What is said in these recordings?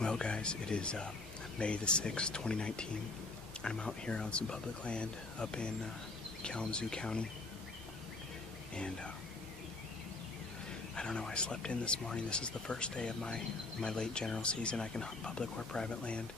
Well guys, it is May the 6th, 2019. I'm out here on some public land up in Kalamazoo County. And I don't know, I slept in this morning. This is the first day of my late general season. I can hunt public or private land.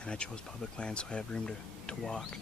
And I chose public land so I have room to walk.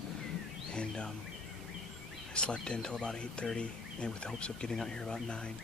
And I slept in until about 8:30 and with hopes of getting out here about 9.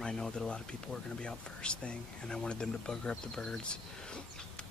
I know that a lot of people were going to be out first thing, and I wanted them to bugger up the birds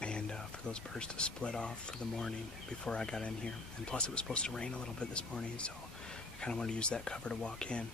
and for those birds to split off for the morning before I got in here. And plus it was supposed to rain a little bit this morning, so I kind of wanted to use that cover to walk in.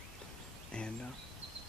And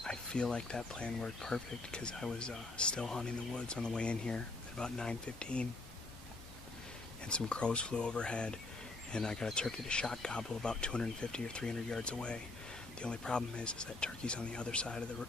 I feel like that plan worked perfect because I was still hunting the woods on the way in here at about 9:15, and some crows flew overhead, and I got a turkey to shot gobble about 250 or 300 yards away. The only problem is that turkey's on the other side of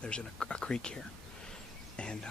there's a creek here, and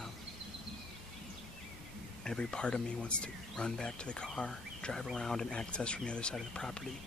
every part of me wants to run back to the car, drive around, and access from the other side of the property.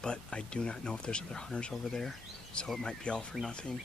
But I do not know if there's other hunters over there, so it might be all for nothing.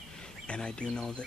And I do know that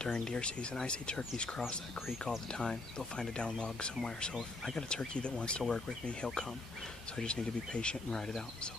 during deer season, I see turkeys cross that creek all the time. They'll find a down log somewhere. So if I got a turkey that wants to work with me, he'll come. So I just need to be patient and ride it out. So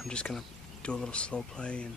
I'm just gonna do a little slow play and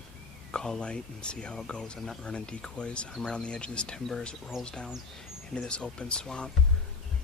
call light and see how it goes. I'm not running decoys. I'm right on the edge of this timber as it rolls down into this open swamp.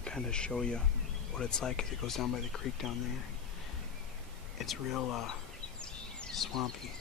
Kind of show you what it's like as it goes down by the creek down there. It's real swampy,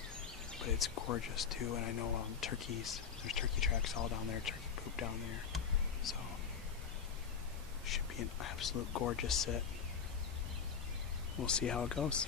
but it's gorgeous too. And I know turkeys, there's turkey tracks all down there, turkey poop down there. So should be an absolute gorgeous sit. We'll see how it goes.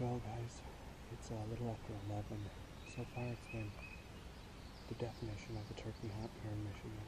Well guys, it's a little after 11. So far it's been the definition of a turkey hunt here in Michigan.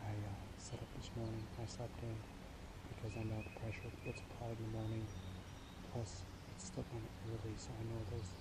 I set up this morning. I slept in because I know the pressure gets applied in the morning. Plus, it's still kind of early, so I know those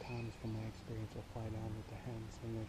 times from my experience will fly down with the hens. And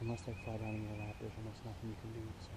unless they fly down in your lap, there's almost nothing you can do. So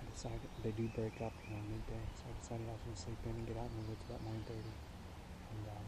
I decided, they do break up midday, so I decided I was going to sleep in and get out in the woods about 9:30. And I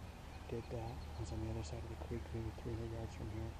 did that. I was on the other side of the creek, maybe 300 yards from here.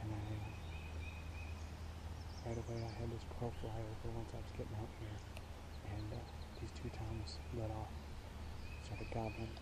And right away I had this crow fly over once I was getting out here. And these two toms let off, started gobbling.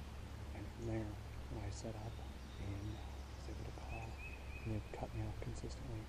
And from there, when I set up and was able to call, and they'd cut me off consistently.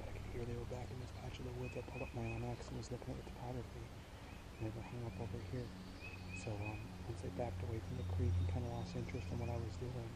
But I could hear they were back in this patch of the woods. I pulled up my Onyx and was looking at the topography, and they were hung up over here. So once they backed away from the creek and kind of lost interest in what I was doing,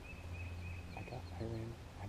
I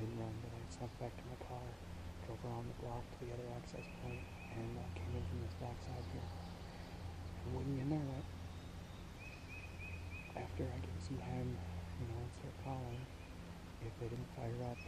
didn't run, but I snuck back to my car, drove around the block to the other access point, and came in from this backside here. And wouldn't you know it, after I gave some time, and start calling, if they didn't fire up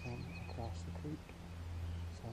from across the creek. So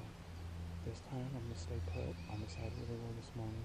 this time I'm going to stay put on the side where they were this morning,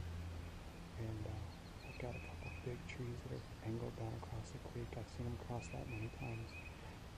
and I've got a couple of big trees that are angled down across the creek. I've seen them cross that many times.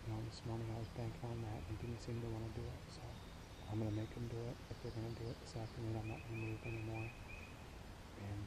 This morning I was banking on that and he didn't seem to want to do it, so I'm going to make them do it. If they're going to do it this afternoon, I'm not going to move anymore, and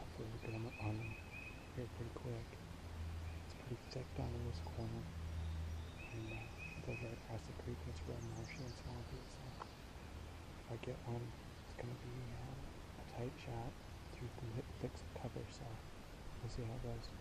hopefully we'll get them on here pretty quick. It's pretty thick down in this corner, and goes right across the creek, and it's real marshy and swampy, so if I get one, it's going to be a tight shot through the thick cover, so we'll see how it goes.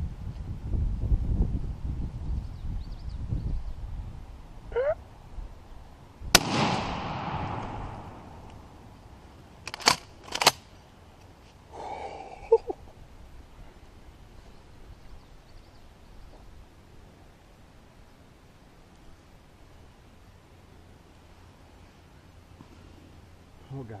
Oh guys,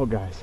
Oh, guys.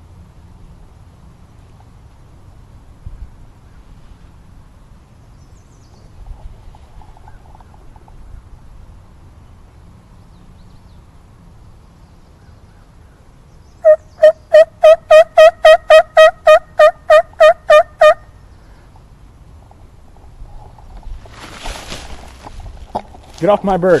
Get off my bird.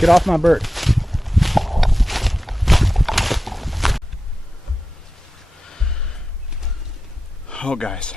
Get off my bird. Oh, guys.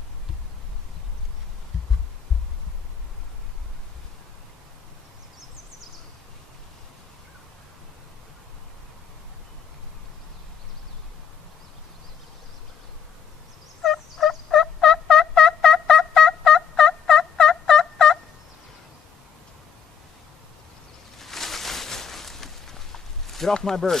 Get off my bird.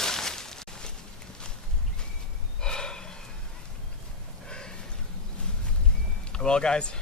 Well, guys,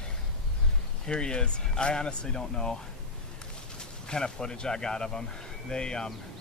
here he is. I honestly don't know what kind of footage I got of him.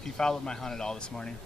He followed my hunt at all this morning.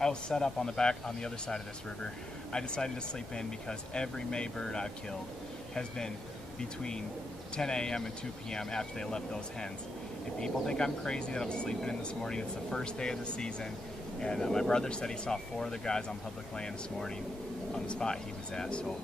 I was set up on the other side of this river. I decided to sleep in because every May bird I've killed has been between 10 a.m. and 2 p.m. after they left those hens. If people think I'm crazy that I'm sleeping in this morning, it's the first day of the season, and my brother said he saw 4 other guys on public land this morning on the spot he was at. So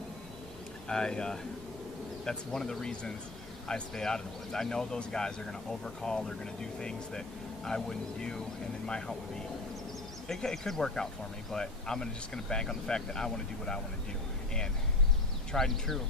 that's one of the reasons I stay out of the woods. I know those guys are going to overcall, they're going to do things that I wouldn't do, and then my hunt would be, it could work out for me, but I'm just going to bank on the fact that I want to do what I want to do. And tried and true,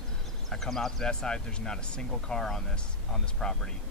I come out to that side, there's not a single car on this property.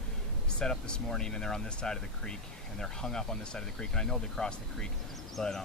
Set up this morning and they're on this side of the creek, and they're hung up on this side of the creek, and I know they crossed the creek, but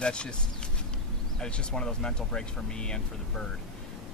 it's just one of those mental breaks for me and for the bird.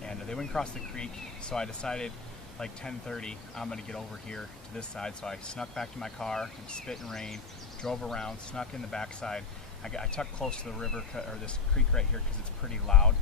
And they wouldn't cross the creek, so I decided like 10:30 I'm gonna get over here to this side. So I snuck back to my car and spit and rain, drove around, snuck in the backside. I tucked close to the river, or this creek right here, because it's pretty loud,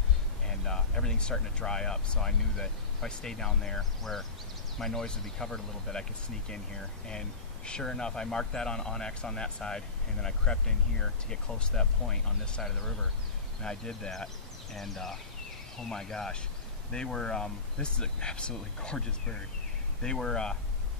and everything's starting to dry up. So I knew that if I stay down there where my noise would be covered a little bit, I could sneak in here. And sure enough, I marked that on X on that side, and then I crept in here to get close to that point on this side of the river, and I did that. And oh my gosh, they were this is an absolutely gorgeous bird. They were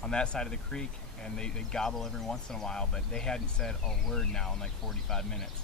on that side of the creek, and they gobble every once in a while, but they hadn't said a word now in like 45 minutes.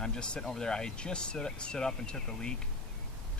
I'm just sitting over there. I had just stood up and took a leak,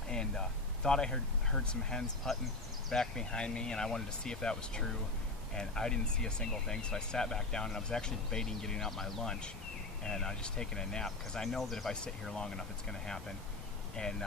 and thought I heard some hens putting back behind me, and I wanted to see if that was true, and I didn't see a single thing. So I sat back down, and I was actually debating getting out my lunch and just taking a nap, because I know that if I sit here long enough it's going to happen. And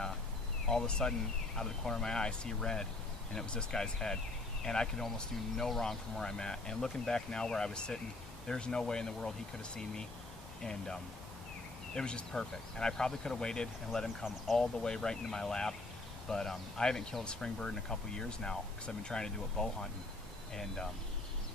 all of a sudden, out of the corner of my eye, I see red, and it was this guy's head, and I could almost do no wrong from where I'm at. And looking back now where I was sitting, there's no way in the world he could have seen me, and it was just perfect. And I probably could have waited and let him come all the way right into my lap, but I haven't killed a spring bird in a couple years now, because I've been trying to do it bow hunting, and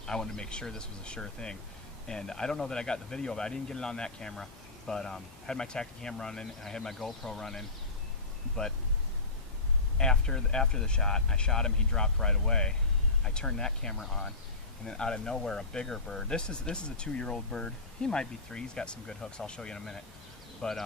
I wanted to make sure this was a sure thing. And I don't know that I got the video of it. I didn't get it on that camera, but had my Tacticam running, and I had my GoPro running. But after the shot, I shot him, he dropped right away. I turned that camera on, and then out of nowhere, a bigger bird. This is a 2-year-old bird. He might be 3. He's got some good hooks. I'll show you in a minute. But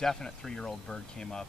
definite 3-year-old bird came up,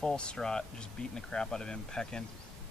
full strut, just beating the crap out of him, pecking,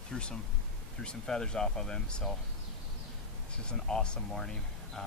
threw some feathers off of him. So it's just an awesome morning.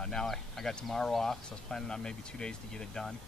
Now I got tomorrow off, so I was planning on maybe 2 days to get it done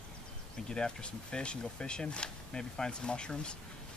and get after some fish and go fishing, maybe find some mushrooms.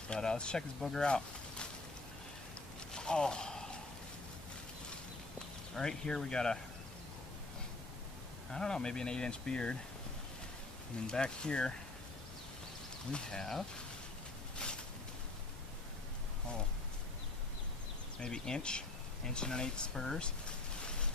But let's check this booger out. Oh, right here we got I don't know, maybe an 8-inch beard. And then back here we have, maybe inch and an 1/8 spurs.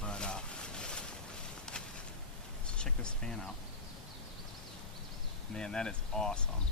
But let's check this fan out. Man, that is awesome.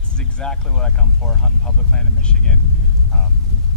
This is exactly what I come for, hunting public land in Michigan.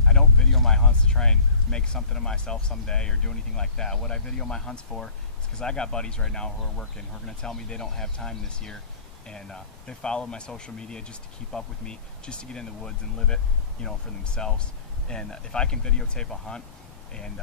I don't video my hunts to try and make something of myself someday or do anything like that. What I video my hunts for is because I got buddies right now who are working, who are going to tell me they don't have time this year, and they follow my social media just to keep up with me, just to get in the woods and live it, you know, for themselves. And if I can videotape a hunt and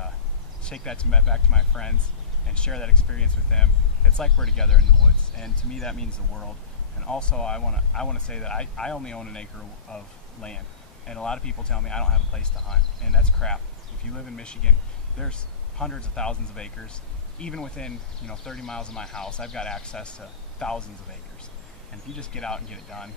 take that back to my friends and share that experience with them, it's like we're together in the woods. And to me, that means the world. And also, I want to say that I only own an acre of land, and a lot of people tell me I don't have a place to hunt, and that's crap. If you live in Michigan, there's hundreds of thousands of acres. Even within 30 miles of my house, I've got access to thousands of acres. And if you just get out and get it done,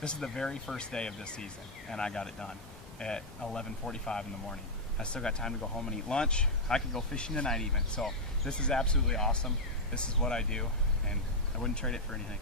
this is the very first day of this season, and I got it done at 11:45 in the morning. I still got time to go home and eat lunch. I could go fishing tonight even. So this is absolutely awesome. This is what I do, and I wouldn't trade it for anything.